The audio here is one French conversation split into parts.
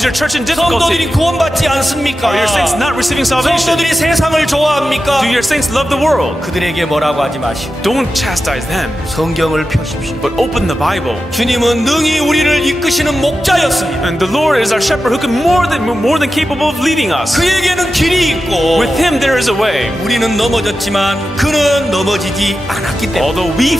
Is your church in difficulty? 성도들이 구원받지 않습니까? Are your saints not receiving salvation? 성도들이 세상을 좋아합니까? Do your saints love the world? 그들에게 뭐라고 하지 마시고 Don't chastise them, 성경을 펴십시오. but open the Bible. 주님은 능히 우리를 이끄시는 목자였습니다. And the Lord is our shepherd who can more than capable of leading us. 그에게는 길이 있고 With Him there is a way. 우리는 넘어졌지만 그는 넘어지지 않았기 때문에 Although we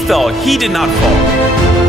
fell, He did not fall.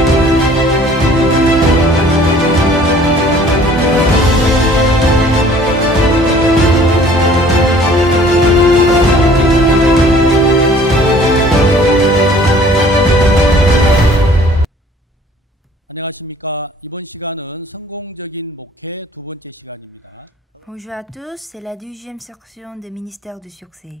Bonjour à tous, c'est la 12e section de Ministère du Succès.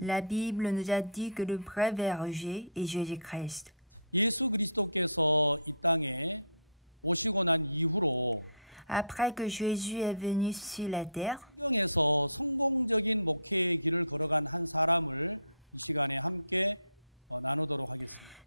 La Bible nous a dit que le vrai berger est Jésus-Christ. Après que Jésus est venu sur la terre,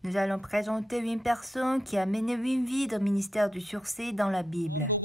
nous allons présenter une personne qui a mené une vie de ministère du succès dans la Bible.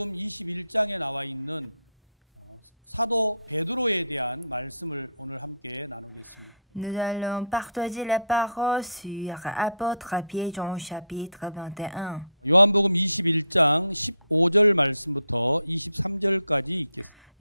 Nous allons partager la parole sur Apôtre Pierre Jean chapitre 21.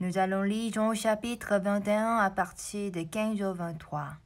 Nous allons lire Jean chapitre 21 à partir de 15 au 23.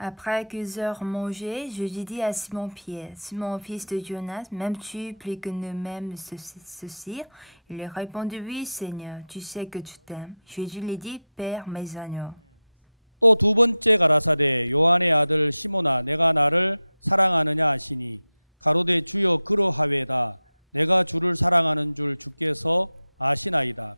Après qu'ils eurent mangé, Jésus dit à Simon-Pierre, « Simon, fils de Jonas, m'aimes-tu plus que nous-mêmes ceci ?» Il lui répondit, « Oui, Seigneur, tu sais que tu t'aimes. » Jésus lui dit, « Père mes agneaux. »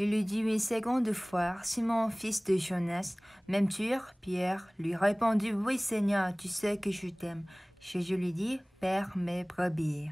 Il lui dit une seconde fois, « Simon, fils de Jonas, m'aimes-tu » Pierre lui répondit, « Oui, Seigneur, tu sais que je t'aime. » Jésus lui dit, « Père mes brebis. »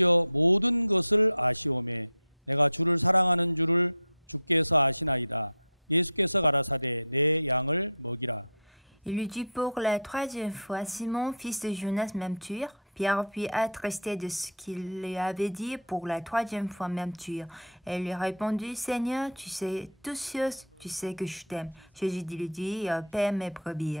Il lui dit pour la troisième fois, « Simon, fils de Jonas, m'aimes-tu » Pierre puis attristé de ce qu'il lui avait dit pour la troisième fois, « M'aimes-tu » Elle lui répondit, « Seigneur, tu sais toutes choses, tu sais que je t'aime. » Jésus lui dit, « Paie mes brebis. »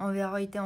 En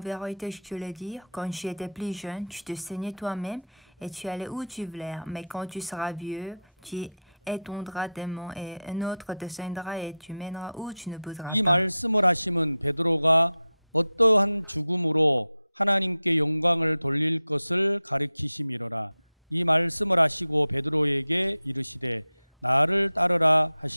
vérité, je te le dis, quand tu étais plus jeune, tu te saignais toi-même et tu allais où tu voulais. Mais quand tu seras vieux, tu étendras tes mains et un autre te ceindra et tu mèneras où tu ne voudras pas.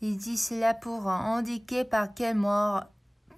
Il dit cela pour indiquer par quel mort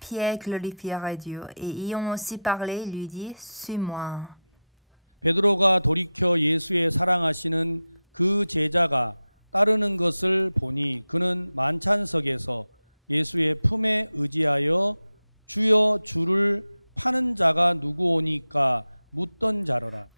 Pierre glorifierait Dieu, et ayant aussi parlé, il lui dit, « Suis-moi. »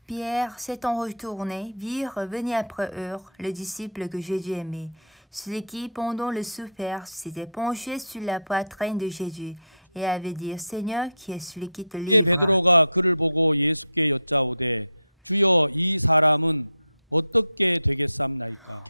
Pierre s'étant retourné, vit revenir après eux le disciple que Jésus aimait, celui qui, pendant le souper, s'était penché sur la poitrine de Jésus et avait dit, « Seigneur, qui est celui qui te livre ?»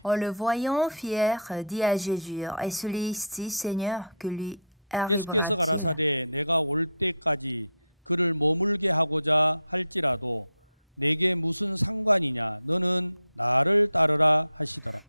En le voyant, Pierre dit à Jésus, « Et celui-ci, Seigneur, que lui arrivera-t-il »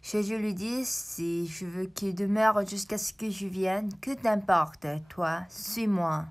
Jésus lui dit, si je veux qu'il demeure jusqu'à ce que je vienne, que t'importe, toi, suis-moi.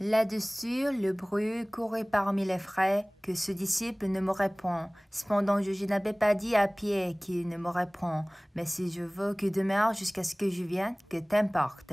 Là-dessus, le bruit courait parmi les frères que ce disciple ne me répond. Cependant, je n'avais pas dit à Pierre qu'il ne me répond, mais si je veux qu'il demeure jusqu'à ce que je vienne, que t'importe.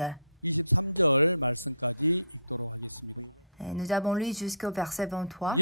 Et nous avons lu jusqu'au verset 23.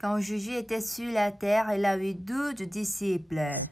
Quand Jésus était sur la terre, il a eu 12 disciples.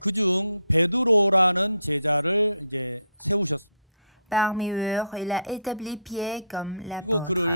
Parmi eux, il a établi Pierre comme l'apôtre.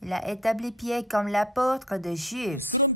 Il a établi Pierre comme l'apôtre des Juifs.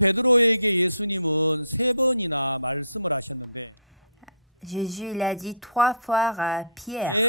Jésus l'a dit 3 fois à Pierre.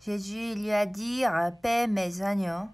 Jésus lui a dit, paie mes agneaux,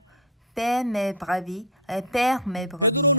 paie mes brebis, et père mes brebis.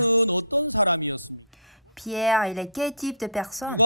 Pierre, il est quel type de personne?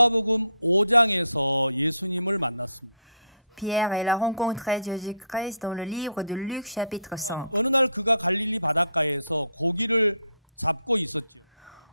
Pierre, il a rencontré Jésus-Christ dans le livre de Luc chapitre 5.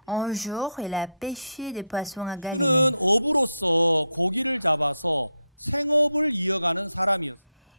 Un jour, il a pêché des poissons à Galilée.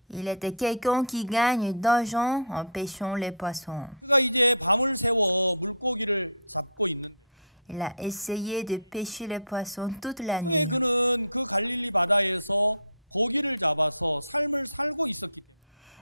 Il était quelqu'un qui gagne d'argent en pêchant les poissons. Il a essayé de pêcher les poissons toute la nuit.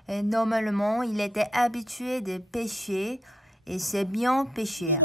Et normalement, il était habitué de pêcher et sait bien pêcher.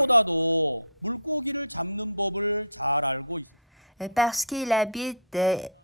Parce qu'il habite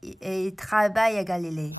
et travaille à Galilée.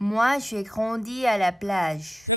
Moi, j'ai grandi à la plage.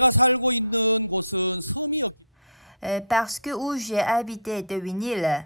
Parce que où j'ai habité était une île.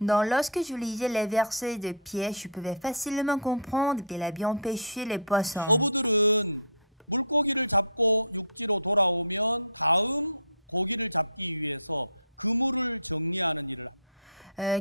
Donc, lorsque je lisais les versets de Pierre, je pouvais facilement comprendre qu'il a bien pêché les poissons.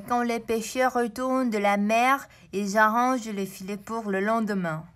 Quand les pêcheurs retournent de la mer, ils arrangent le filet pour le lendemain.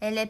Et les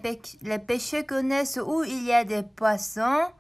pêcheurs connaissent où il y a des poissons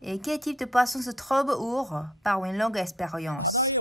et quel type de poisson se trouve où par une longue expérience.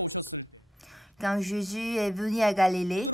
Quand Jésus est venu à Galilée,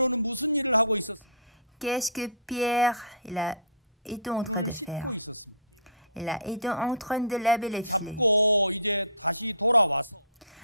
qu'est-ce que Pierre été en train de faire? Il a été en train de laver les filets.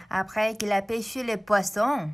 Après qu'il a pêché les poissons,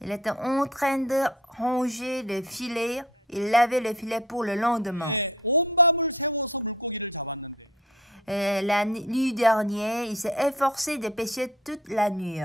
il était en train de ranger le filet et laver le filet pour le lendemain. La nuit dernière, il s'est efforcé de pêcher toute la nuit.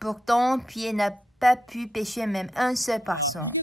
Pourtant, Pierre n'a pas pu pêcher même un seul poisson.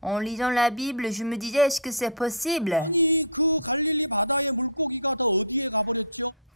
En lisant la Bible, je me disais, est-ce que c'est possible?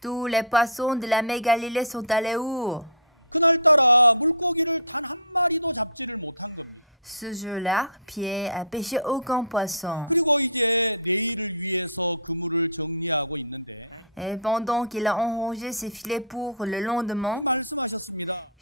Tous les poissons de la mer Galilée sont allés où? Ce jour-là, Pierre a pêché aucun poisson. Et pendant qu'il a enrangé ses filets pour le lendemain,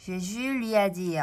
Jésus lui a dit,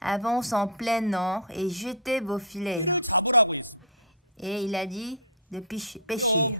avance en plein nord et jetez vos filets. Et il a dit de pêcher.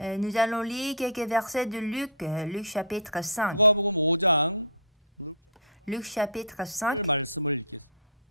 Nous allons lire quelques versets de Luc, Luc chapitre 5. Luc chapitre 5,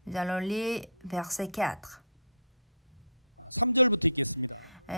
nous allons lire verset 4.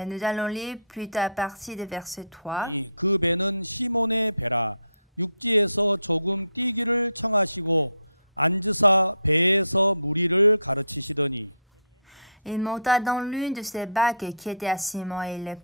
Nous allons lire plutôt à partir de verset 3. Il monta dans l'une de ces barques qui était à Simon et le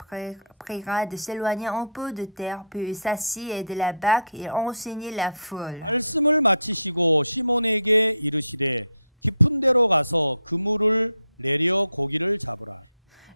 pria de s'éloigner un peu de terre, puis il s'assit et de la barque il enseignait la foule.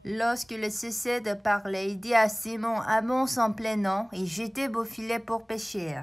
Lorsqu'il cessait de parler, il dit à Simon, avance en plein nom et jetez vos filets pour pêcher.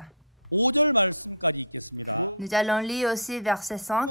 Nous allons lire aussi verset 5.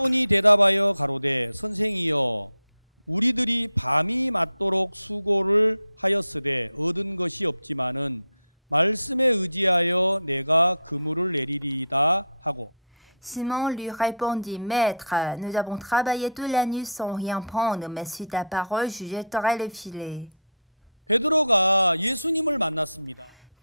Simon lui répondit, Maître, nous avons travaillé toute la nuit sans rien prendre, mais sur ta parole, je jetterai le filet.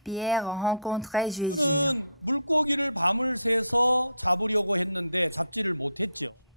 Pierre rencontrait Jésus.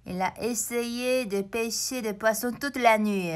Il a essayé de pêcher des poissons toute la nuit,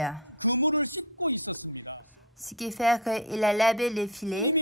ce qui fait qu'il a lavé les filets.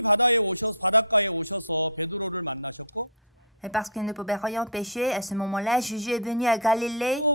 Et parce qu'il ne pouvait rien pêcher, à ce moment-là, Jésus est venu à Galilée.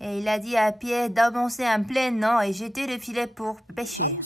Et il a dit à Pierre d'avancer en plein nom et jeter le filet pour pêcher.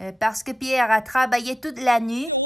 Et parce que Pierre a travaillé toute la nuit,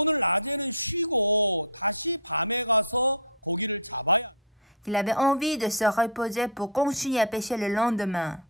il avait envie de se reposer pour continuer à pêcher le lendemain.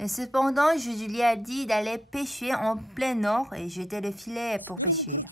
Et cependant, Jésus lui a dit d'aller pêcher en plein nord et jeter le filet pour pêcher.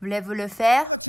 Voulez-vous le faire?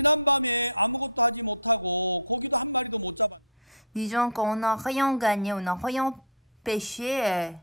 Disons qu'on n'a rien gagné, on n'a rien pêché.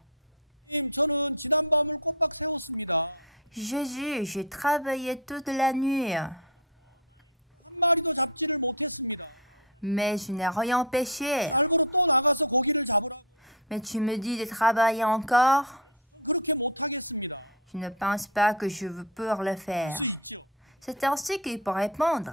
Jésus, j'ai travaillé toute la nuit, mais je n'ai rien pêché. Mais tu me dis de travailler encore? Je ne pense pas que je peux le faire. C'est ainsi qu'il peut répondre.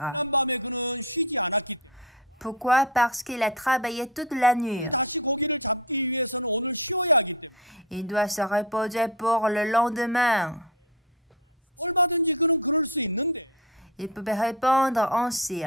Pourquoi? Parce qu'il a travaillé toute la nuit. Il doit se reposer pour le lendemain. Il peut répondre ainsi.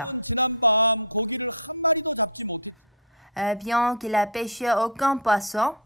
Bien qu'il a pêché aucun poisson,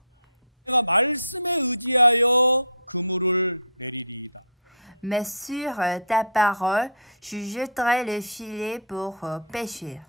mais sur ta parole, je jetterai le filet pour pêcher.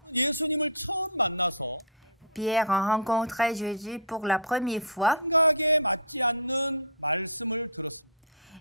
Pierre a rencontré Jésus pour la première fois.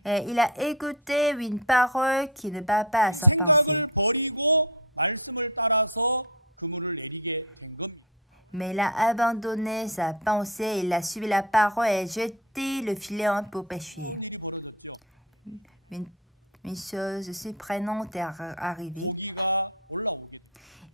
Et il a écouté une parole qui ne va pas à sa pensée. Mais il a abandonné sa pensée, il a suivi la parole et jeté le filet pour pêcher. Une chose surprenante est arrivée.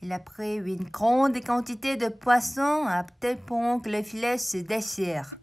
Il a pris une grande quantité de poissons à tel point que le filet se déchire.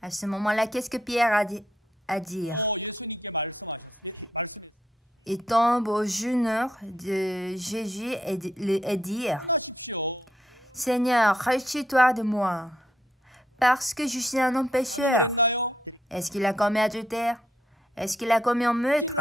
À ce moment-là, qu'est-ce que Pierre a dit à dire? Il tombe aux genoux de Jésus et dit, Seigneur, rachète-toi de moi, parce que je suis un homme pécheur. Est-ce qu'il a commis adultère? Est-ce qu'il a commis un meurtre?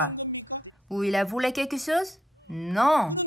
Ou il a volé quelque chose? Non.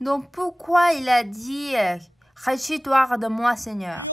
Donc pourquoi il a dit, rachète-toi de moi, Seigneur?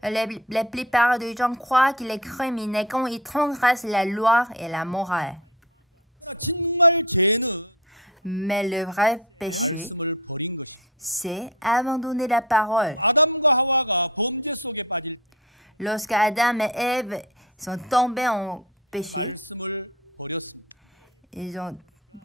La plupart des gens croient qu'il est criminel quand il transgresse la loi et la morale. Mais le vrai péché, c'est abandonner la parole. Lorsque Adam et Ève sont tombés en péché, ils ont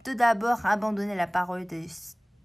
tout d'abord abandonné la parole de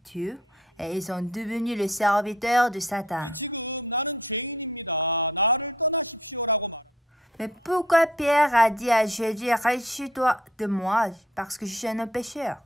Dieu et ils sont devenus les serviteurs de Satan. Mais pourquoi Pierre a dit à Jésus, rachète-toi de moi, parce que je suis un pécheur?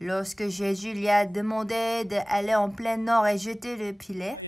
Lorsque Jésus lui a demandé d'aller en plein nord et jeter le filet,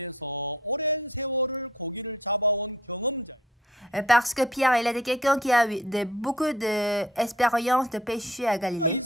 parce que Pierre, il était quelqu'un qui a eu beaucoup d'expérience de péché à Galilée.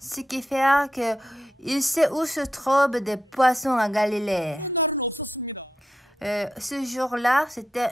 Ce qui fait qu'il sait où se trouvent des poissons à Galilée. Ce jour-là, c'était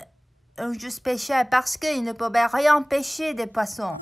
un jour spécial parce qu'il ne pouvait rien pêcher des poissons.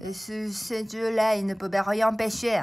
Ce jour-là, il ne pouvait rien pêcher.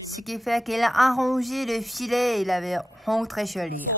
Ce qui fait qu'il a arrangé le filet et il avait rentré chez lui.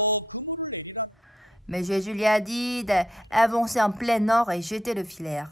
Mais Jésus lui a dit d'avancer en plein nord et jeter le filet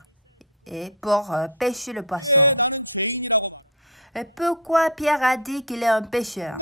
et pour pêcher le poisson. Et pourquoi Pierre a dit qu'il est un pêcheur?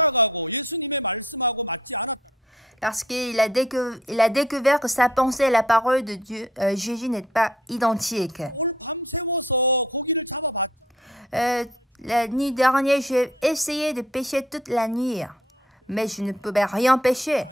Parce qu'il a découvert que sa pensée et la parole de Dieu, Jésus n'est pas identiques. La nuit dernière, j'ai essayé de pêcher toute la nuit, mais je ne pouvais rien pêcher.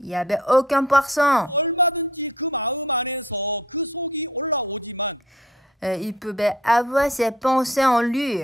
Il n'y avait aucun poisson. Il pouvait avoir ses pensées en lui.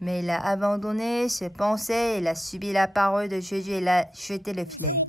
Mais il a abandonné ses pensées, il a subi la parole de Jésus et il a jeté le filet.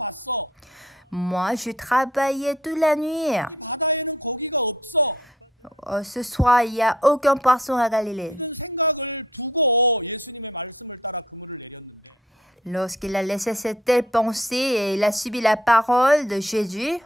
Moi, je travaillais toute la nuit. Ce soir, il n'y a aucun poisson à Galilée. Lorsqu'il a laissé cette telle pensée et il a subi la parole de Jésus,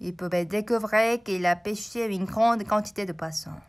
il pouvait découvrir qu'il a pêché une grande quantité de poissons.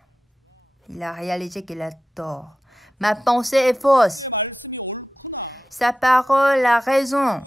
Il a réalisé qu'il a tort. Ma pensée est fausse. Sa parole a raison.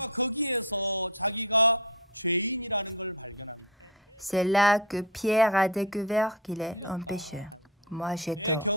C'est là que Pierre a découvert qu'il est un pécheur. Moi, j'ai tort.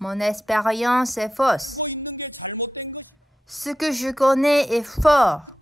Mon expérience est fausse. Ce que je connais est fort.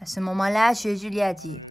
À ce moment-là, Jésus lui a dit,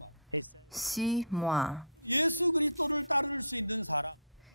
« Suis-moi. »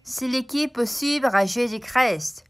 Celui qui peut suivre à Jésus-Christ.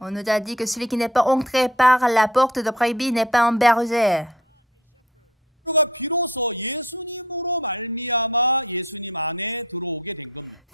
On nous a dit que celui qui n'est pas entré par la porte de brebis n'est pas un berger.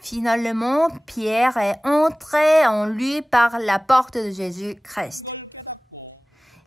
Finalement, Pierre est entré en lui par la porte de Jésus-Christ.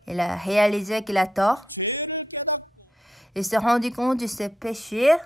Il a réalisé qu'il a tort. Il s'est rendu compte de ses péchés.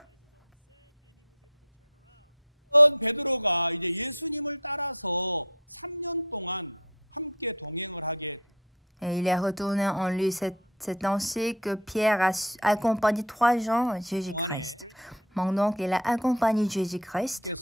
Et il est retourné en lui. C'est ainsi que Pierre a accompagné 3 gens à Jésus-Christ. Maintenant qu'il a accompagné Jésus-Christ,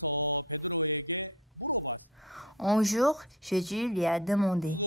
un jour, Jésus lui a demandé,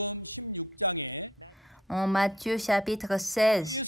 en Matthieu chapitre 16,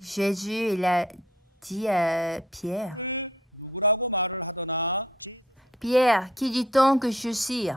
Jésus il a dit à Pierre, « Pierre, qui dit-on que je suis ?»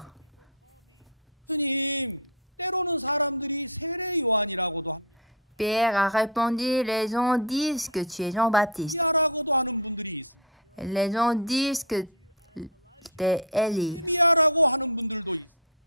Pierre a répondu, « Les gens disent que tu es Jean-Baptiste. Les gens disent que tu es Élie.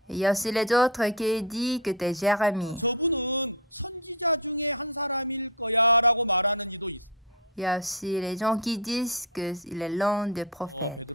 Il y a aussi les autres qui disent que tu es Jérémie. Il y a aussi les gens qui disent qu'il est l'un des prophètes. »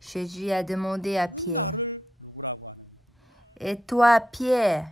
Jésus a demandé à Pierre, « Et toi, Pierre? »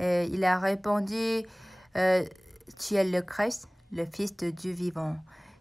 Il a répondu, « Tu es le Christ, le Fils de Dieu vivant. »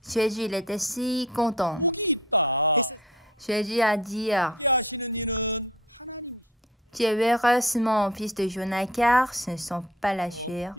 Jésus il était si content. Jésus a dit, « Tu es heureusement fils de Jonas, car ce ne sont pas la chair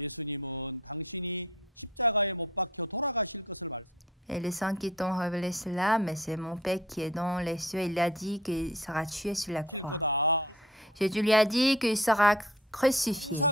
et le sang qui t'ont révélé cela, mais c'est mon Père qui est dans les cieux. » Il a dit qu'il sera tué sur la croix. Jésus lui a dit qu'il sera crucifié.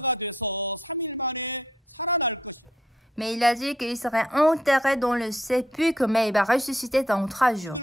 Mais il a dit qu'il serait enterré dans le sépulcre, mais il va ressusciter dans 3 jours.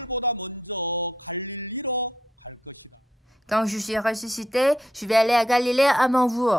Quand je suis ressuscité, je vais aller à Galilée avant vous.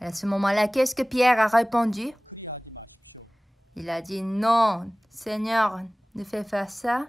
À ce moment-là, qu'est-ce que Pierre a répondu? Il a dit, « Non, Seigneur, ne fais pas ça.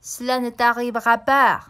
Cela ne t'arrivera pas. »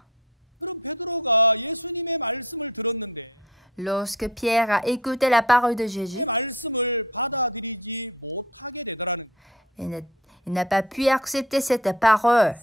Lorsque Pierre a écouté la parole de Jésus, Il n'a pas pu accepter cette parole.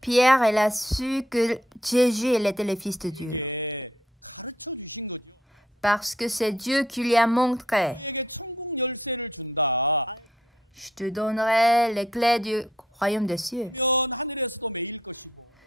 Pierre, il a su que Jésus il était le Fils de Dieu. Parce que c'est Dieu qui lui a montré. Je te donnerai les clés du royaume des cieux.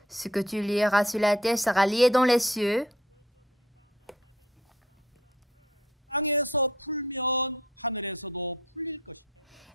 Ce que tu lieras sur la terre sera lié dans les cieux.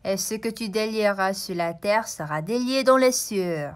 Et ce que tu délieras sur la terre sera délié dans les cieux.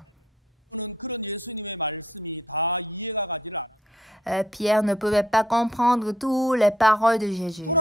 Pierre ne pouvait pas comprendre toutes les paroles de Jésus.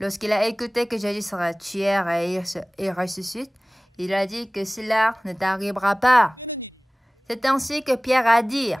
Lorsqu'il a écouté que Jésus sera tué et ressuscite, il a dit que cela ne t'arrivera pas. C'est ainsi que Pierre a dit.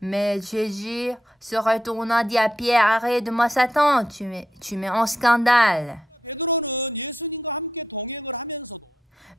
Mais Jésus se retourna, dit à Pierre, arrête de moi Satan, tu mets en scandale.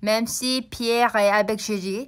Même si Pierre est avec Jésus,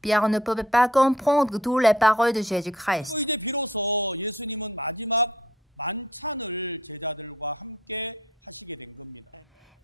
Pierre ne pouvait pas comprendre toutes les paroles de Jésus-Christ.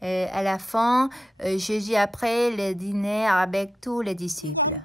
Et à la fin, Jésus a pris le dîner avec tous les disciples.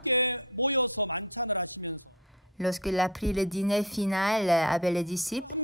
Lorsqu'il a pris le dîner final avec les disciples,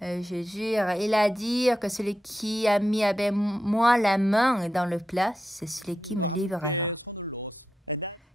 Jésus, il a dit que celui qui a mis avec moi la main dans le plat, c'est celui qui me livrera.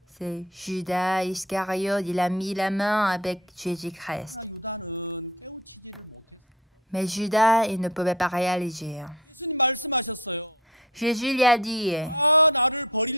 C'est Judas Iscariote, il a mis la main avec Jésus-Christ. Mais Judas, il ne pouvait pas réagir. Jésus lui a dit,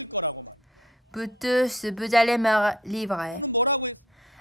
« Vous tous, vous allez me livrer. »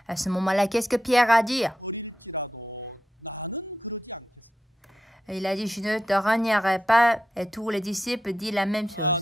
À ce moment-là, qu'est-ce que Pierre a dit? Il a dit, « Je ne te régnerai pas. » Et tous les disciples disent la même chose.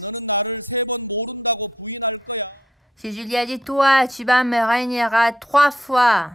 Jésus lui a dit, « Toi, tu vas me régneras 3 fois. »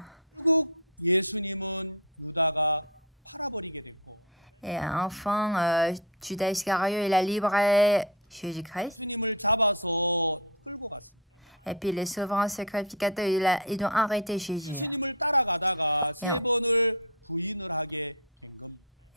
Et enfin, Judas Iscariote, il a livré Jésus-Christ. Et puis le souverain sacrificateur, ils ont arrêté Jésus.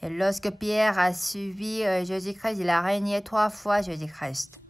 Et lorsque Pierre a suivi Jésus-Christ, il a régné 3 fois Jésus-Christ.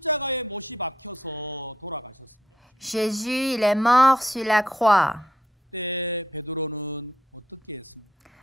Jésus, il est mort sur la croix.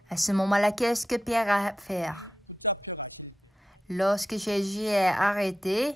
À ce moment-là, qu'est-ce que Pierre a fait? Lorsque Jésus est arrêté,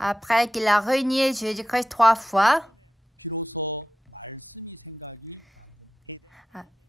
après qu'il a régné Jésus-Christ 3 fois,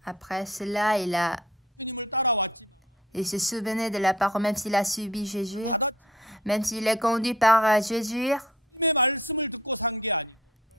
après cela, il se souvenait de la parole, même s'il a subi Jésus, même s'il est conduit par Jésus,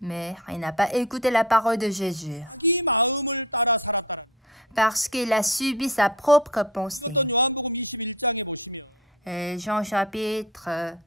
mais il n'a pas écouté la parole de Jésus. Parce qu'il a subi sa propre pensée. Jean chapitre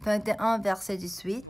21, verset 18.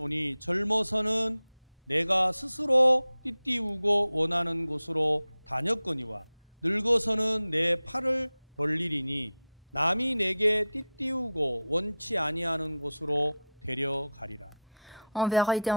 En vérité,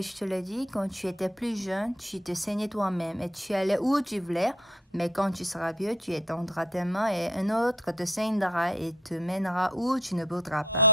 je te le dis, quand tu étais plus jeune, tu te saignais toi-même et tu allais où tu voulais, mais quand tu seras vieux, tu étendras tes mains et un autre te saignera et te mènera où tu ne voudras pas.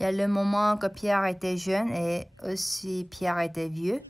Il y a le moment que Pierre était jeune et aussi Pierre était vieux.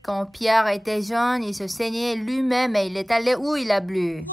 Quand Pierre était jeune, il se saignait lui-même et il est allé où il a bu.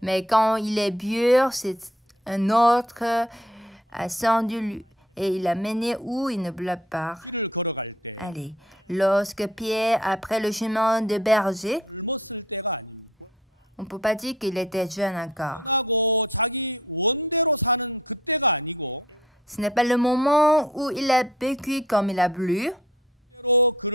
Mais quand il est vieux, c'est un autre ascendu et il a mené où il ne voulait pas aller. Lorsque Pierre, après le chemin de berger, on ne peut pas dire qu'il était jeune encore. Ce n'est pas le moment où il a vécu comme il a voulu.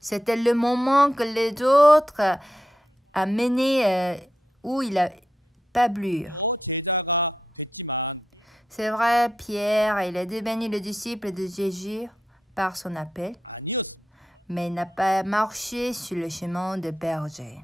C'était le moment que les autres a mené où il a pas plu. C'est vrai, Pierre, il est devenu le disciple de Jésus par son appel, mais il n'a pas marché sur le chemin de berger.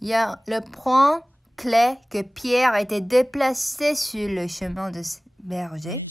Il y a le point clé que Pierre était déplacé sur le chemin de berger.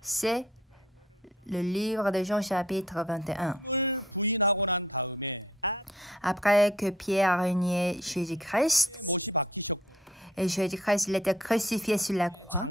C'est le livre de Jean chapitre 21. Après que Pierre a renié Jésus-Christ, et Jésus-Christ il était crucifié sur la croix,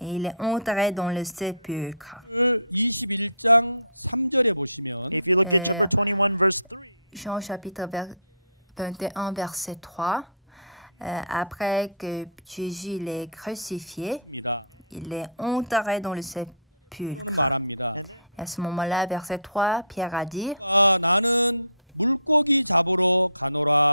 et il est entré dans le sépulcre. Jean chapitre 21, verset 3. Après que Jésus l'ait crucifié, il est enterré dans le sépulcre. Et à ce moment-là, verset 3, Pierre a dit,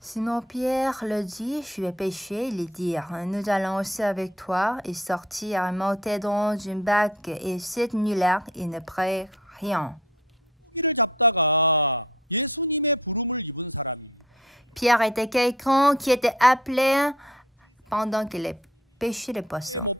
Simon Pierre le dit, je vais pêcher, il dit, nous allons aussi avec toi, et sortir et monter dans une barque, et cette nuit-là, il ne prit rien. Pierre était quelqu'un qui était appelé pendant qu'il pêchait les poissons.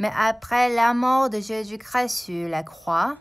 Mais après la mort de Jésus-Christ sur la croix,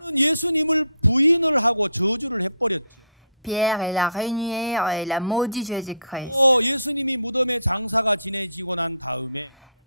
Pierre, il a renié et il a maudit Jésus-Christ.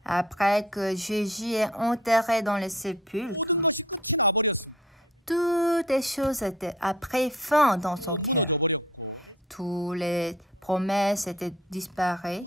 Après que Jésus est enterré dans le sépulcre, toutes les choses étaient après fin dans son cœur. Toutes les promesses étaient disparues.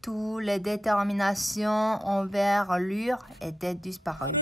Toutes les déterminations envers lui étaient disparues.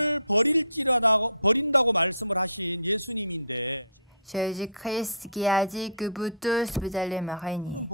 Jésus-Christ qui a dit que vous tous, vous allez me régner.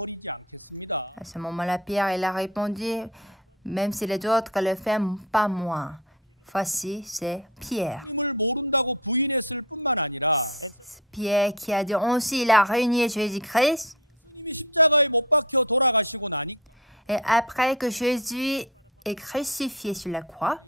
À ce moment-là, Pierre, il a répondu, même si les autres le font, pas moi. Voici, c'est Pierre. Pierre qui a dit aussi, il a régné Jésus-Christ. Et après que Jésus est crucifié sur la croix,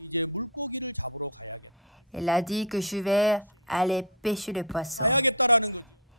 il a dit que je vais aller pêcher les poissons.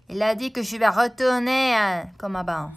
Il a dit que je vais retourner comme avant.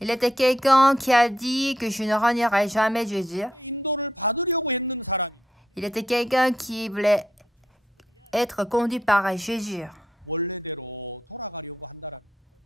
Il était quelqu'un qui a dit que je ne renierai jamais Jésus. Il était quelqu'un qui voulait être conduit par Jésus.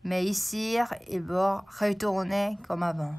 Mais ici, il va retourner comme avant.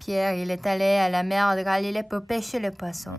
Pierre, il est allé à la mer de Galilée pour pêcher les poissons.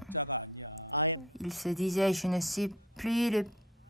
Il se disait, je ne suis plus le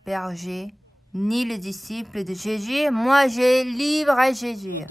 berger, ni le disciple de Jésus. Moi, je livre à Jésus.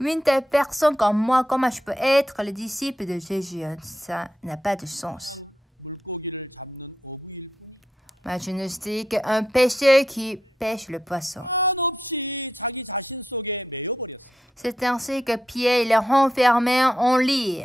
Une telle personne comme moi, comment je peux être le disciple de Jésus? Ça n'a pas de sens. Moi, je ne suis qu'un pêcheur qui pêche le poisson. C'est ainsi que Pierre il est renfermé en lit.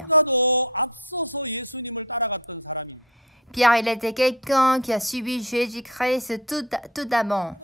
Pierre, il était quelqu'un qui a suivi Jésus-Christ tout d'abord.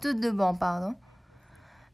Tout de bon, pardon.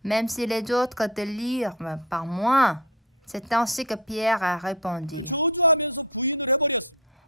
Même si les autres te lirent par moi, c'est ainsi que Pierre a répondu.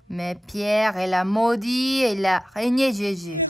Mais Pierre, il a maudit et il a régné Jésus.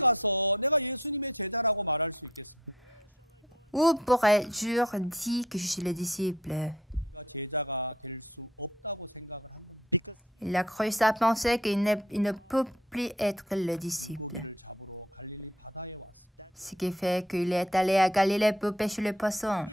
Où pourrais-je dire que je suis le disciple? Il a cru sa pensée qu'il ne peut plus être le disciple. Ce qui fait qu'il est allé à Galilée pour pêcher le poisson.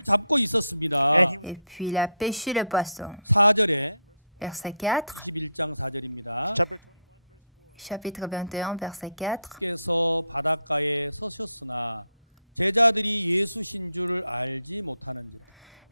Et puis il a pêché le poisson. Verset 4. Chapitre 21, verset 4.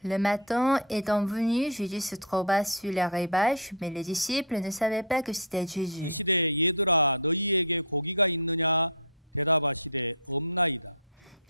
Le matin étant venu, Jésus se trouva sur le rivage, mais les disciples ne savaient pas que c'était Jésus.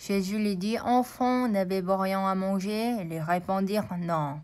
Jésus lui dit, enfant, n'avez-vous rien à manger? Ils lui répondirent, non.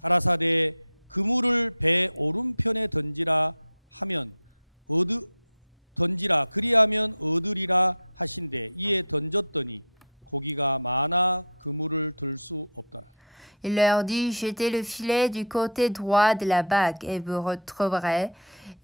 Il leur dit, jetez le filet du côté droit de la barque et vous retrouverez.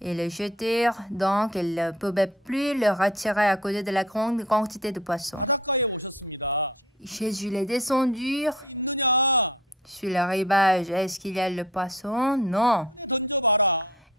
Ils le jetèrent donc, ils ne pouvaient plus le retirer à cause de la grande quantité de poissons. Jésus les descendit sur le rivage. Est-ce qu'il y a le poisson? Non.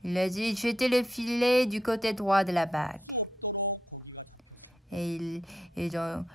Il a dit, jetez le filet du côté droit de la barque. Et ils ont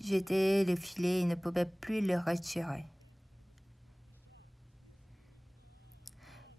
jeté le filet, ils ne pouvaient plus le retirer.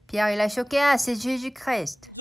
Pierre, il a choqué, c'est Jésus-Christ.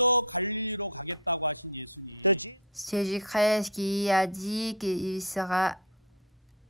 Jésus-Christ qui a dit qu'il sera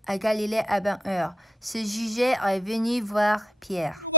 à Galilée à 20 heures. Ce juge est venu voir Pierre.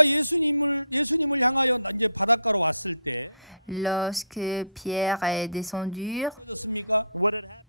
Lorsque Pierre est descendu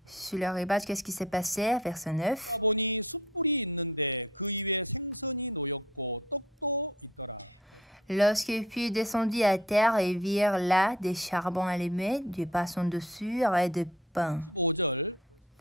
sur le rivage, qu'est-ce qui s'est passé? Verset 9. Lorsqu'il fut descendu à terre, ils virent là des charbons allumés, du poisson dessus et de pain.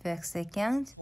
Verset 15.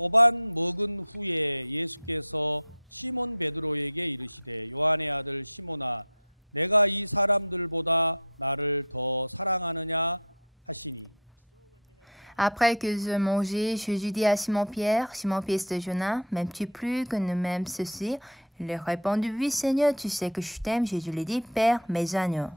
Après qu'ils eurent mangé, Jésus dit à Simon-Pierre, Simon fils de Jonas, m'aimes-tu plus que nous m'aimes ceci? Il lui répondit, oui Seigneur, tu sais que je t'aime. Jésus lui dit, Père, mes agneaux.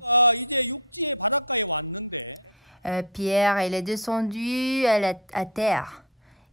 Pierre, il est descendu à terre.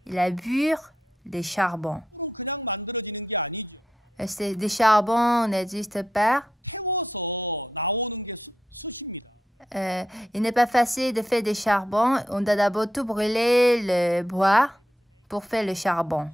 Il a vu des charbons. Des charbons n'existent pas. Il n'est pas facile de faire des charbons. On doit d'abord tout brûler le bois pour faire le charbon.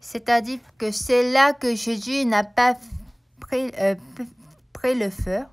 C'est-à-dire que c'est là que Jésus n'a pas pris le feu.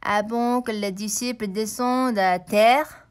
Avant que les disciples descendent à terre,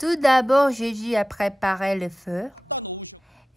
tout d'abord Jésus a préparé le feu.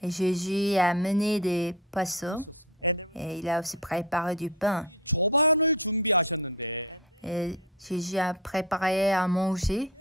Et Jésus a amené des poissons. Et il a aussi préparé du pain. Et Jésus a préparé à manger.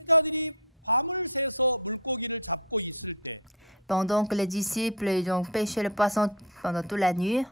Pendant que les disciples ont pêché le poisson pendant toute la nuit.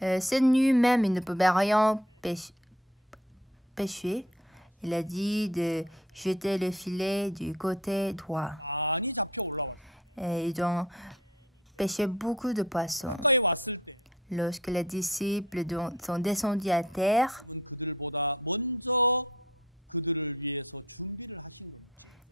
Cette nuit même, ils ne pouvaient rien pêcher. Il a dit de jeter le filet du côté droit. Et ils ont pêché beaucoup de poissons. Lorsque les disciples sont descendus à terre,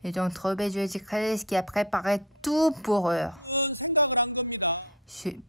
ils ont trouvé Jésus-Christ qui a préparé tout pour eux.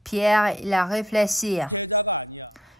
Pierre, il a réfléchi.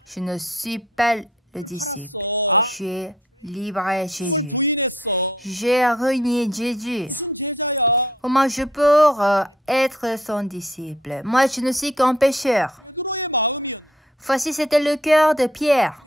Je ne suis pas le disciple. J'ai livré Jésus. J'ai renié Jésus. Comment je peux être son disciple? Moi, je ne suis qu'un pécheur. Voici, c'était le cœur de Pierre.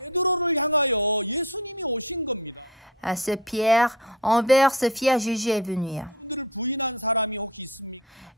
À ce Pierre, envers ce fier Jésus est venu.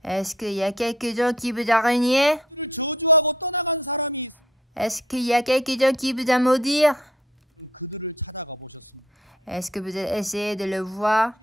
Est-ce qu'il y a quelqu'un qui vous a renié? Est-ce qu'il y a quelqu'un qui vous a maudit? Est-ce que vous avez essayé de le voir?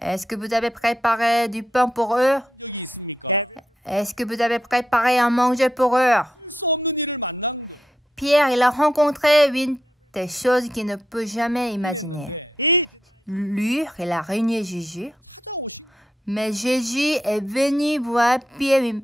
Est-ce que vous avez préparé du pain pour eux? Est-ce que vous avez préparé à manger pour eux? Pierre, il a rencontré une des choses qu'il ne peut jamais imaginer. Lui, il a renié Jésus. Mais Jésus est venu voir Pierre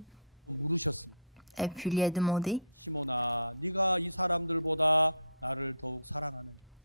et puis lui a demandé,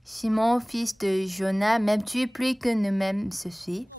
Simon, fils de Jonas, m'aimes-tu plus que ne m'aime ceci?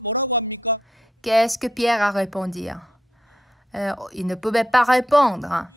Qu'est-ce que Pierre a répondu? Il ne pouvait pas répondre.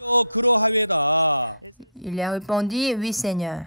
Il a répondu, oui Seigneur.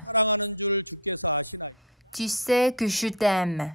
Tu sais que je t'aime.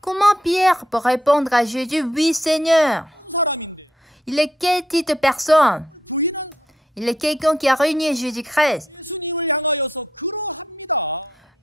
Comment Pierre peut répondre à Jésus, oui Seigneur? Il est quelle petite personne? Il est quelqu'un qui a renié Jésus-Christ.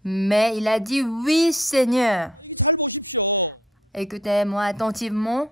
Mais il a dit, oui, Seigneur. Écoutez-moi attentivement.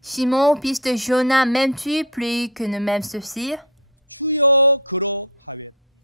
Simon, fils de Jonas, m'aimes-tu plus que ne m'aime ceci?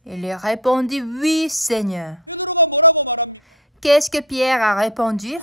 Il lui répondit, oui, Seigneur. Qu'est-ce que Pierre a répondu?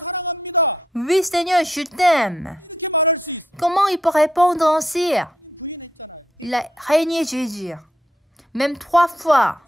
Oui, Seigneur, je t'aime. Comment il peut répondre ainsi? Il a régné Jésus, même 3 fois.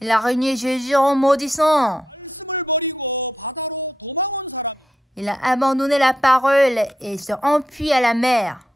Il a régné Jésus en maudissant. Il a abandonné la parole et s'est enfui à la mer.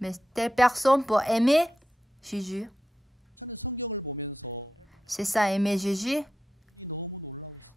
Mais telle personne pour aimer Jésus. C'est ça, aimer Jésus.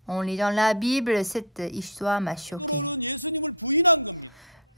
On lit dans la Bible, cette histoire m'a choqué.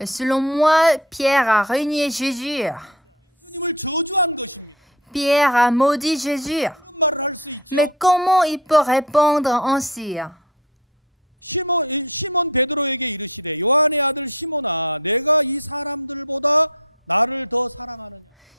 Selon moi, Pierre a renié Jésus. Pierre a maudit Jésus. Mais comment il peut répondre ainsi?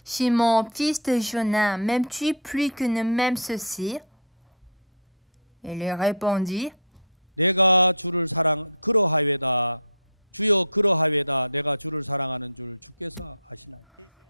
Simon, fils de Jonas, m'aimes-tu plus que ne m'aime ceci? Il lui répondit,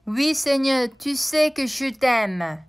oui, Seigneur, tu sais que je t'aime.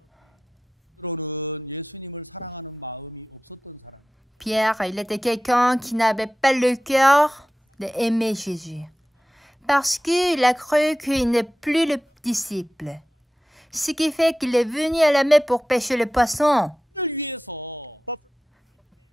Pierre, il était quelqu'un qui n'avait pas le cœur d'aimer Jésus. Parce qu'il a cru qu'il n'est plus le disciple. Ce qui fait qu'il est venu à la mer pour pêcher le poisson.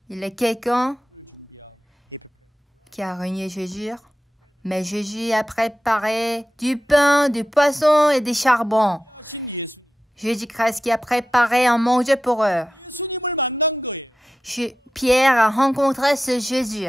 Il est quelqu'un qui a renié Jésus. Mais Jésus a préparé du pain, du poisson et des charbons. Jésus-Christ qui a préparé à manger pour eux. Pierre a rencontré ce Jésus.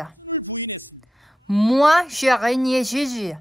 Moi, j'ai renié Jésus.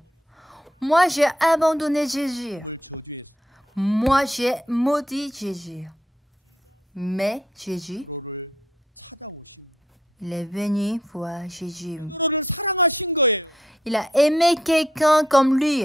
Moi, j'ai abandonné Jésus. Moi, j'ai maudit Jésus. Mais Jésus, il est venu voir Jésus. Il a aimé quelqu'un comme lui.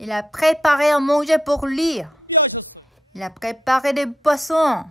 Il a préparé à manger pour lui. Il a préparé des poissons.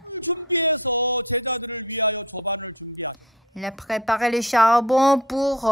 Il a préparé le charbon pour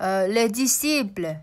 les disciples.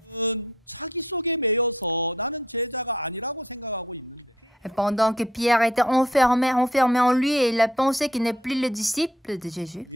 Et pendant que Pierre était enfermé en lui, et il a pensé qu'il n'est plus le disciple de Jésus.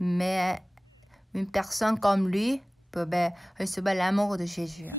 Mais une personne comme lui peut recevoir l'amour de Jésus.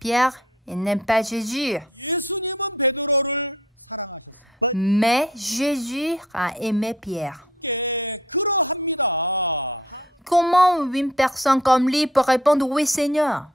Pierre, il n'aime pas Jésus. Mais Jésus a aimé Pierre. Comment une personne comme lui peut répondre « Oui, Seigneur ».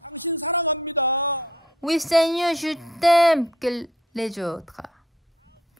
Oui, Seigneur, je t'aime que les autres.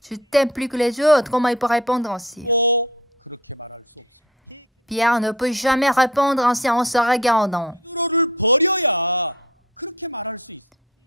Je t'aime plus que les autres. Comment il peut répondre ainsi? Pierre ne peut jamais répondre ainsi en se regardant.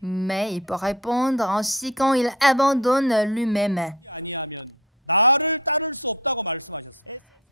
Mais il peut répondre ainsi quand il abandonne lui-même.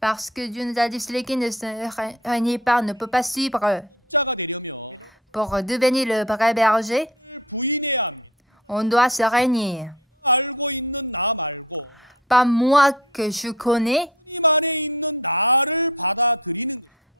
Parce que Dieu nous a dit, celui qui ne se renie pas ne peut pas suivre. Pour devenir le vrai berger, on doit se renier. Pas moi que je connais,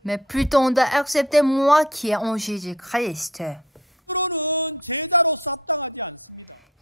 mais plutôt on doit accepter moi qui est en Jésus-Christ.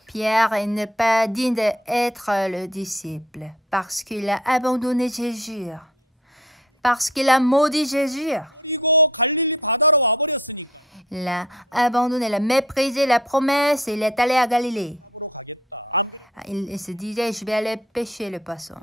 Pierre n'est pas digne d'être le disciple parce qu'il a abandonné Jésus, parce qu'il a maudit Jésus. Il a abandonné, il a méprisé la promesse et il est allé à Galilée. Il se disait, je vais aller pêcher le poisson.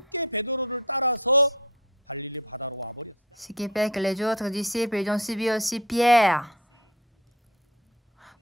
Ce qui fait que les autres disciples, ils ont suivi aussi Pierre.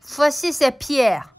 Voici c'est Pierre.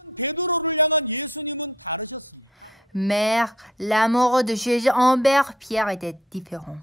Mais l'amour de Jésus envers Pierre était différent.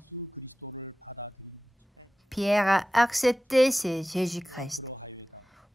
Pierre a accepté c'est Jésus-Christ.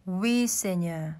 Oui, Seigneur.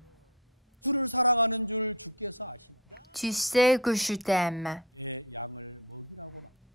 Tu sais que je t'aime.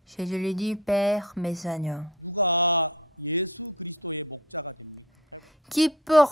Jésus lui dit, Père, mes agneaux. Qui peut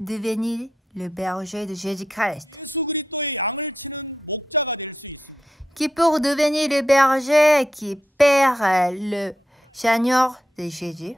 devenir le berger de Jésus-Christ? Qui pour devenir le berger qui perd le Seigneur de Jésus?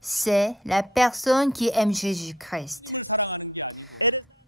C'est la personne qui aime Jésus-Christ.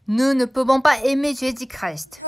Nous ne pouvons pas aimer Jésus-Christ.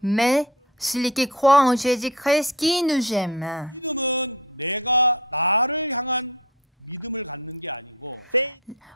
Mais celui qui croit en Jésus-Christ qui nous aime.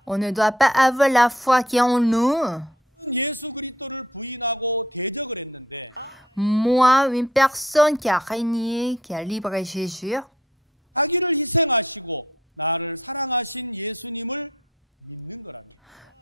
On ne doit pas avoir la foi qui est en nous. Moi, une personne qui a régné, qui a libéré Jésus,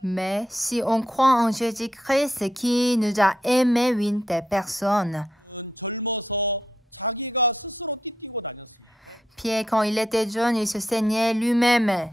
mais si on croit en Jésus-Christ qui nous a aimé une telle personne, Pierre, quand il était jeune, il se saignait lui-même.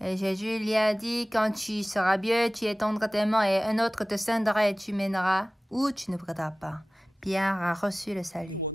Et Jésus lui a dit, quand tu seras vieux, tu étendras tes mains et un autre te scindra et tu mèneras ou tu ne voudras pas. Pierre a reçu le salut.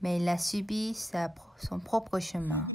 Mais il a subi son propre chemin.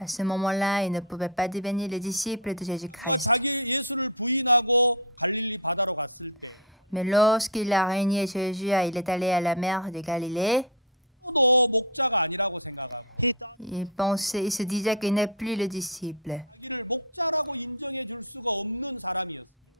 À ce moment-là, il ne pouvait pas devenir le disciple de Jésus-Christ. Mais lorsqu'il a régné Jésus, il est allé à la mer de Galilée. Il se disait qu'il n'est plus le disciple.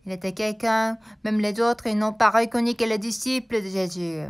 Il était quelqu'un, même les autres, ils n'ont pas reconnu qu'il est le disciple de Jésus.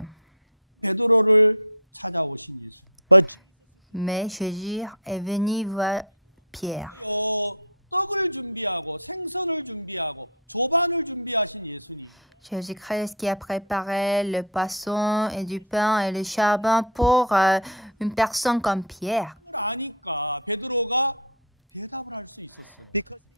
Mais Jésus est venu voir Pierre. Jésus-Christ qui a préparé le poisson et du pain et le charbon pour une personne comme Pierre.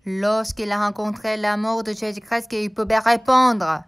Lorsqu'il a rencontré l'amour de Jésus-Christ, il pouvait répondre.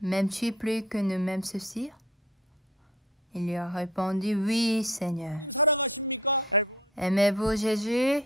M'aimes-tu plus que ne m'aimes ceci? Il lui a répondu, oui, Seigneur. Aimez-vous Jésus?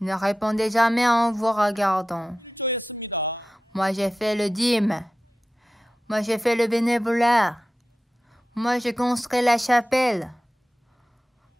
Ne répondez jamais en vous regardant. Moi, j'ai fait le dîme. Moi, j'ai fait le bénévolat. Moi, j'ai construit la chapelle.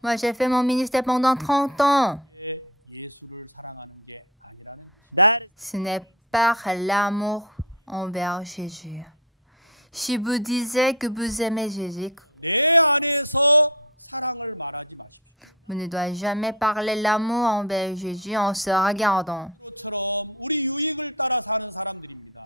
Moi, j'ai fait mon ministère pendant 30 ans. Ce n'est pas l'amour envers Jésus. Si vous disiez que vous aimez Jésus, vous ne devez jamais parler l'amour envers Jésus en se regardant.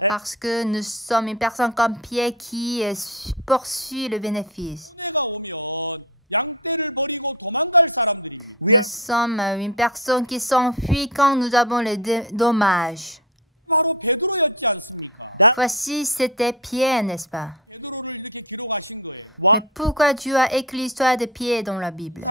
Parce que nous sommes une personne comme Pierre qui poursuit le bénéfice. Nous sommes une personne qui s'enfuit quand nous avons les dommages. Voici, c'était Pierre, n'est-ce pas? Mais pourquoi Dieu a écrit l'histoire de Pierre dans la Bible?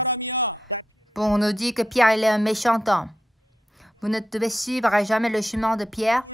Pour nous dire que Pierre il est un méchant homme. Vous ne devez suivre jamais le chemin de Pierre.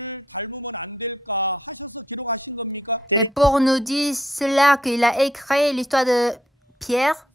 Et pour nous dire cela qu'il a écrit l'histoire de Pierre.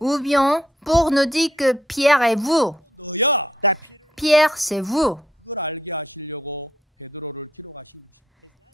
Ou bien pour nous dire que Pierre est vous. Pierre, c'est vous.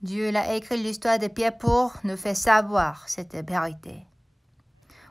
Dieu a écrit l'histoire de Pierre pour nous faire savoir cette vérité.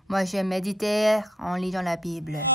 Moi, j'ai médité en lisant la Bible.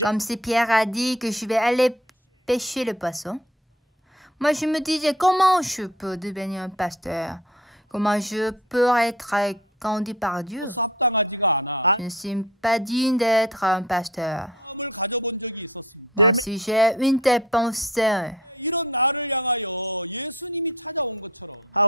Comme si Pierre a dit que je vais aller pêcher le poisson. Moi, je me disais, comment je peux devenir un pasteur? Comment je peux être conduit par Dieu? Je ne suis pas digne d'être un pasteur. Moi aussi, j'ai une telle pensée.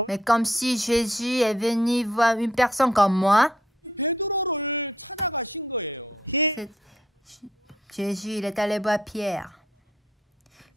Mais comme si Jésus est venu voir une personne comme moi. Jésus, il est allé voir Pierre.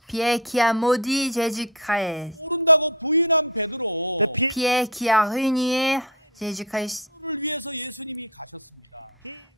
Pierre qui a maudit Jésus-Christ. Pierre qui a renié Jésus-Christ.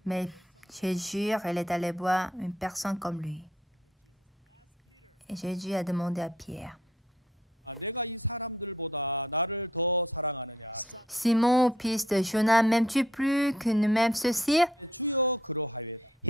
Mais Jésus, il est allé voir une personne comme lui. Et Jésus a demandé à Pierre. Simon, fils de Jonas, m'aimes-tu plus que ne m'aime ceci?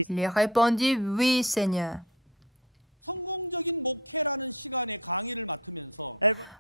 Il répondit, oui, Seigneur.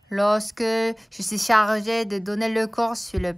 Lorsque je suis chargé de donner le cours sur le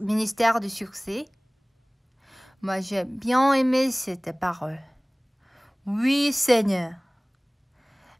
ministère du succès, moi j'ai bien aimé cette parole. Oui, Seigneur.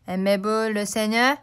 Aimez-vous le Seigneur?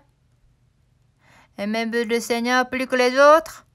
Aimez-vous le Seigneur plus que les autres?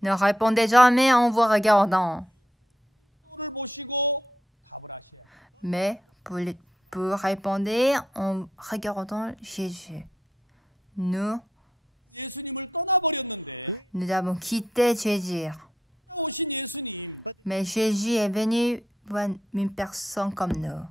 Ne répondez jamais en vous regardant. Mais pour répondre en regardant Jésus. Nous avons quitté Jésus. Mais Jésus est venu voir une personne comme nous.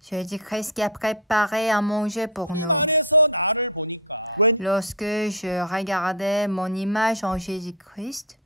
Jésus-Christ qui a préparé à manger pour nous. Lorsque je regardais mon image en Jésus-Christ,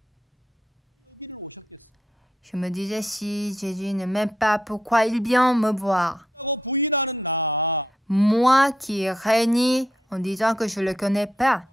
je me disais si Jésus ne m'aime pas, pourquoi il vient me voir? Moi qui règne en disant que je ne le connais pas.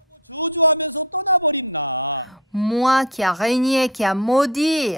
Moi qui a régné, qui a maudit.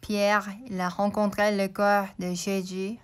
Pierre, il a rencontré le cœur de Jésus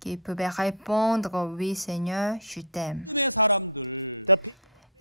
qui pouvait répondre, oui Seigneur, je t'aime.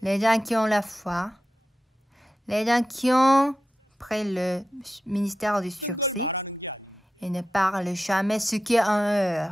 Les gens qui ont la foi, les gens qui ont pris le ministère du succès et ne parlent jamais ce qui est en eux,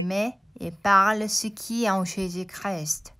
mais ils parlent ce qui est en Jésus-Christ.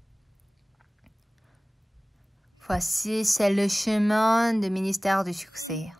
Voici, c'est le chemin du ministère du succès.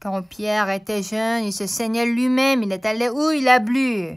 Quand Pierre était jeune, il se saignait lui-même, il est allé où il a plu.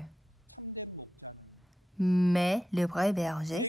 Mais le vrai berger,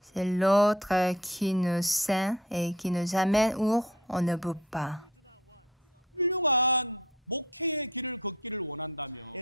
c'est l'autre qui nous saigne et qui nous amène où on ne peut pas.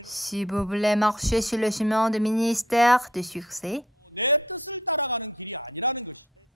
Si vous voulez marcher sur le chemin du ministère de succès,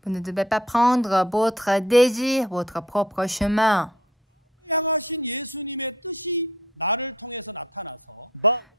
vous ne devez pas prendre votre désir, votre propre chemin.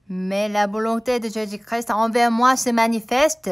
Mais la volonté de Jésus-Christ envers moi se manifeste.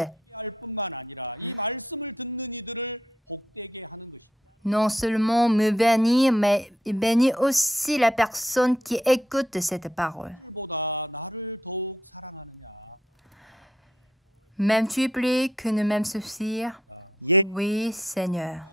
Non seulement me bénit, mais il bénit aussi la personne qui écoute cette parole. M'aimes-tu plus que ne m'aimes ceci? Oui, Seigneur.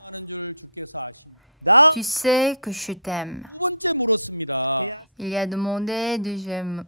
Tu sais que je t'aime. Il a demandé deuxième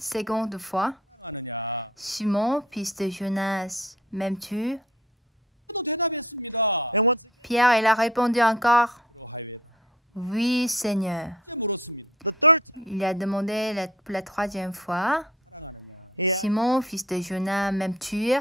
seconde fois, Simon, fils de Jonas, m'aimes-tu? Pierre, il a répondu encore, oui, Seigneur. Il a demandé pour la troisième fois, Simon, fils de Jonas, m'aimes-tu?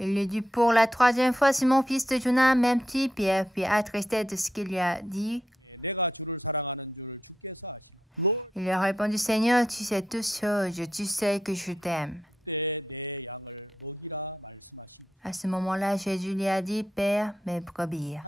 Il lui dit pour la troisième fois, Simon, fils de Jonas, m'aimes-tu? Pierre, puis attristé de ce qu'il lui a dit. Il lui a répondu, Seigneur, tu sais toutes choses, tu sais que je t'aime. À ce moment-là, Jésus lui a dit, Père, mes brebis.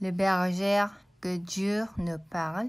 Le berger que Dieu nous parle,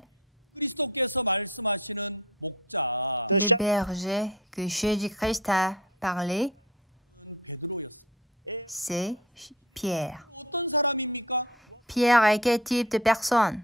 le berger que Jésus-Christ a parlé, c'est Pierre. Pierre est quel type de personne?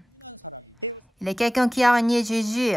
Il est quelqu'un qui a renié Jésus.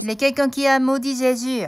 Il est quelqu'un qui a maudit Jésus.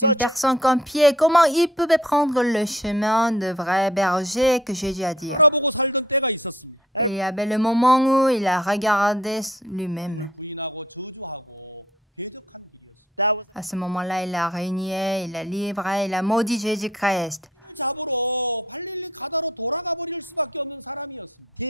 Une personne comme Pierre, comment il pouvait prendre le chemin de vrai berger que Jésus a dit? Il y avait le moment où il a regardé lui-même. À ce moment-là, il a régné, il a livré, il a maudit Jésus-Christ.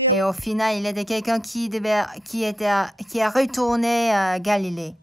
Et au final, il était quelqu'un qui a retourné à Galilée.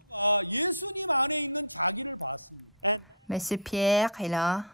Mais c'est Pierre, il a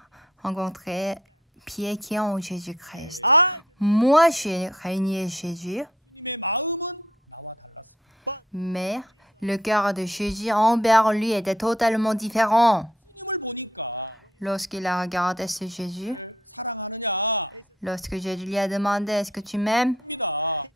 rencontré Pierre qui est en Jésus-Christ. Moi, j'ai régné Jésus, mais le cœur de Jésus envers lui était totalement différent. Lorsqu'il a regardé sur Jésus, lorsque Jésus lui a demandé « Est-ce que tu m'aimes ?»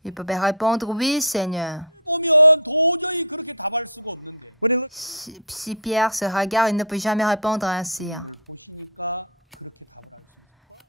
il pouvait répondre « Oui, Seigneur ». Si Pierre se regarde, il ne peut jamais répondre ainsi.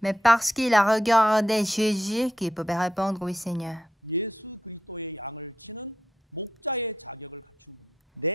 Mais parce qu'il a regardé Jésus, qu'il pouvait répondre « Oui, Seigneur ».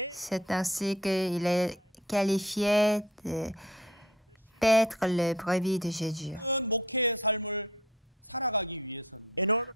C'est ainsi qu'il est qualifié de paître le brebis de Jésus.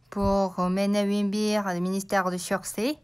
Pour mener Wimbir, le ministère de succès,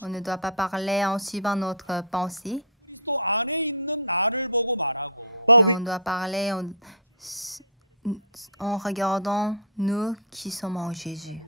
on ne doit pas parler en suivant notre pensée, mais on doit parler en regardant nous qui sommes en Jésus.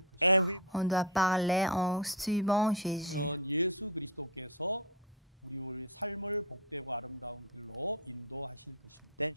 On doit parler en suivant Jésus.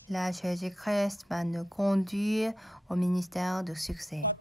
Là, Jésus-Christ va nous conduire au ministère de succès.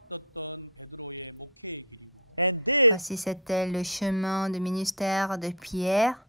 Voici, c'était le chemin du ministère de Pierre.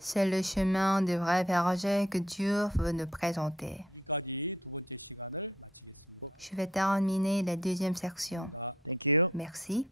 C'est le chemin du vrai berger que Dieu veut nous présenter. Je vais terminer la deuxième section. Merci.